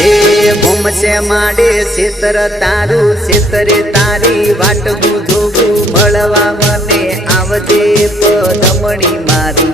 घूमसे माडे सीतर तारू सीतरे तारी वाट जोगू मळवा मने आवजे पदमणी मारी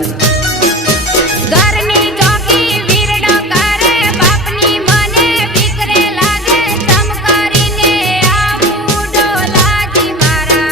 घरनी जोगी वीरडो करे बापनी मने विकरे लागे चमकारीने आवू डोलाजी मारा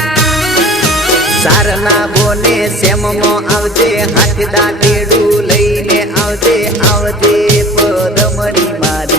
सारना बोने सेममो आवजे हाथ दाटेडू लईने आवजे आवजे पदमणी मारी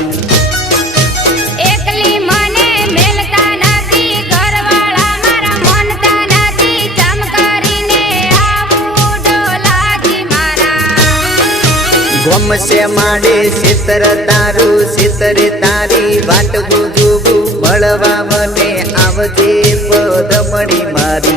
घूमसे माडे सीतर तारू सीतरे तारी वाट जोगू मळवा मने आवजे पदमणी मारी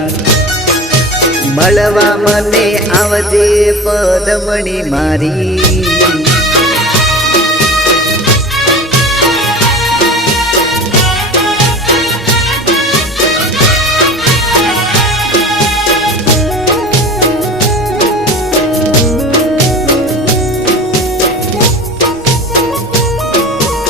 मळवा मने आवजे पदमणी मारी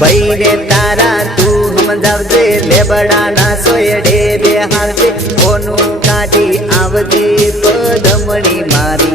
बईने तारा तू हम जावजे लेबड़ा ना सोयडे बेहारजे कोनु काढी आवजे पदमणी मारी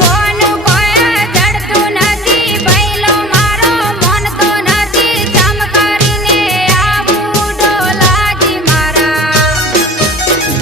कोनु कोया जड़तु नथी बैलो मारो मन तो नथी चमकारीने आवू डोलाजी मारा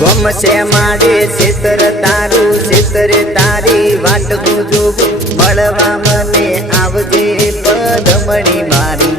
घूमसे माडे सीतर तारू सीतरे तारी वाट जोगू मळवा मने आवजे पदमणी मारी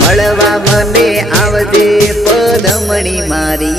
मळवा मने आवजे पदमणी मारी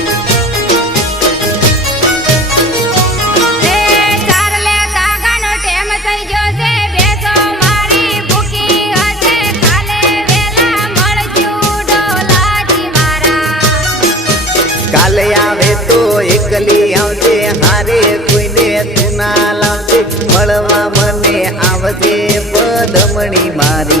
काले आवे तो एकली आवजे हारे कोईने तू ना लावजे मळवा मने आवजे पदमणी मारी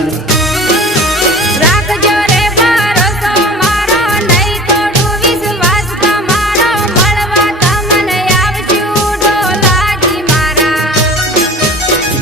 राखजो रे भरोસો मारो नहीं तोड़ू विश्वास તમારો મળવા તમને આવજો ડોલાજી મારા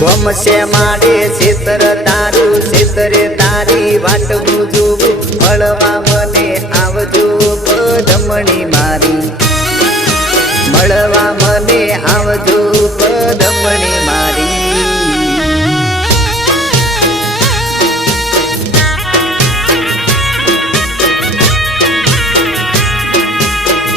घूमसे माडे सीतर तारू सीतरे तारी वाट जोगू मळवा मने आवजो पदमणी मारी मळवा मने आवजो पदमणी मारी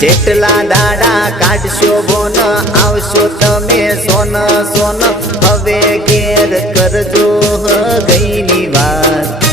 जेटला दाड़ा काढशो बोन आवशो तमे सोन सोन हवे घेर करजो गईनी वात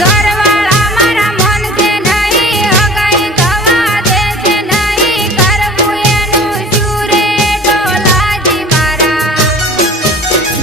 घरवाळा मारा मन से नहीं हगाई थवा देसे नहीं करबू एनु सूरे डोलाजी मारा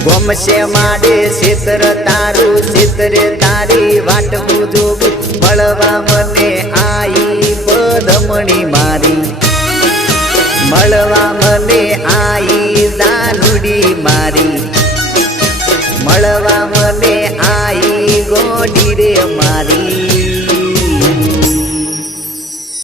घूमसे माडे सीतर तारू सीतरे तारी वाट